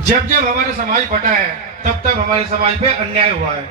जब जब हमारा समाज बटा है तब तब हमारे समाज पे अन्याय हुआ है,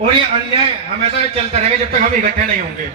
और ये अन्याय हमेशा चलता रहेगा जब तक हम इकट्ठे नहीं होंगे।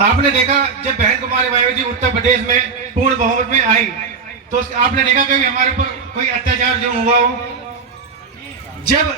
आपने देखा जब बहन कुमारी मायावती उत्तर प्रदेश में पूर्ण बहुमत में आई तो आपने देखा कभी हमारे ऊपर कोई अत्याचार जो हुआ हो? जब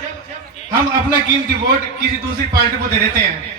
हम अपना कीमती वोट किसी दूसरी पार्टी को दे देते हैं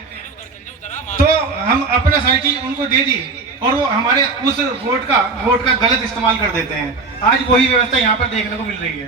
तो हम अपना सारी चीज उनको दे दी और वो हमारे उस वोट का गलत इस्तेमाल कर देते हैं। आज वही व्यवस्था यहाँ पर देखने को मिल रही है।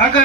अगर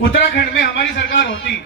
उत्तराखंड में हमारी सरकार होती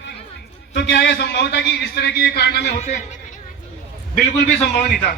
तो क्या यह संभव था कि इस तरह के कारनामे होते? बिल्कुल भी संभव नहीं था।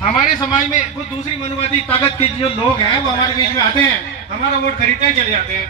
हमारे समाज में वो दूसरी मनुवादी ताकत के जो लोग हैं वो हमारे बीच में आते हैं, हमारा वोट खरीदते चले जाते हैं,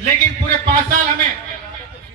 लेकिन पूरे 5 साल हमें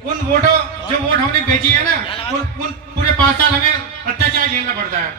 उन वोटों जो वोट हमने बेची है ना उन पूरे 5 साल हमें अत्याचार झेलना पड़ता है।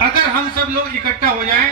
अगर हम सब लोग इकट्ठा हो जाएं,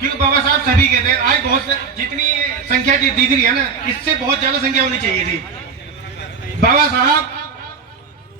क्योंकि बाबा साहब सभी कहते हैं, आज बहुत जितनी संख्या दिख रही है ना इससे बहुत ज्यादा संख्या होनी चाहिए थी। बाबा साहब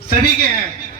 सभी के हैं,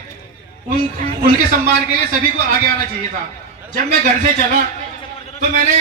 उनके सम्मान के लिए सभी को आगे आना चाहिए था। जब मैं घर से चला तो मैंने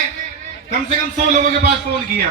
कम से कम 100 लोगों के पास फोन किया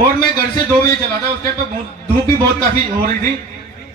और मैं घर से 2 बजे चला था। उस टाइम पे धूप भी बहुत काफी हो रही थी,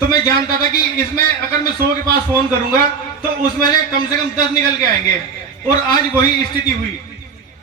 तो मैं जानता था कि इसमें अगर मैं 100 के पास फोन करूंगा तो उसमें से कम 10 निकल के आएंगे। और आज वही स्थिति हुई।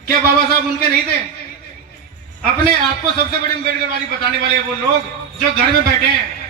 क्या बाबा साहब उनके नहीं थे? अपने आप को सबसे बड़ी अम्बेडकरवादी बताने वाले वो लोग जो घर में बैठे हैं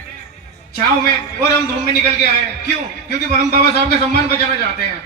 छांव में और हम धूप में निकल के आए। क्यों? क्योंकि हम बाबा साहब का सम्मान बचाना चाहते हैं।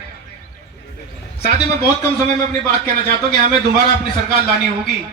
साथ ही मैं बहुत कम समय में अपनी बात कहना चाहता हूँ कि हमें दोबारा अपनी सरकार लानी होगी।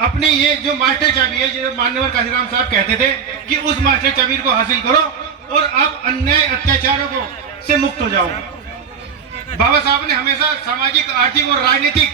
अपने ये जो मास्टर चाबी है, जो माननीय काशीराम साहब कहते थे कि उस मास्टर चाबी को हासिल करो और आप अन्याय अत्याचारों को से मुक्त हो जाओ। बाबा साहब ने हमेशा सामाजिक, आर्थिक और राजनीतिक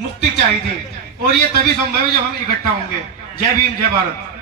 मुक्ति चाहिए थी और ये तभी संभव है जब हम इकट्ठा होंगे। जय भीम, जय भारत।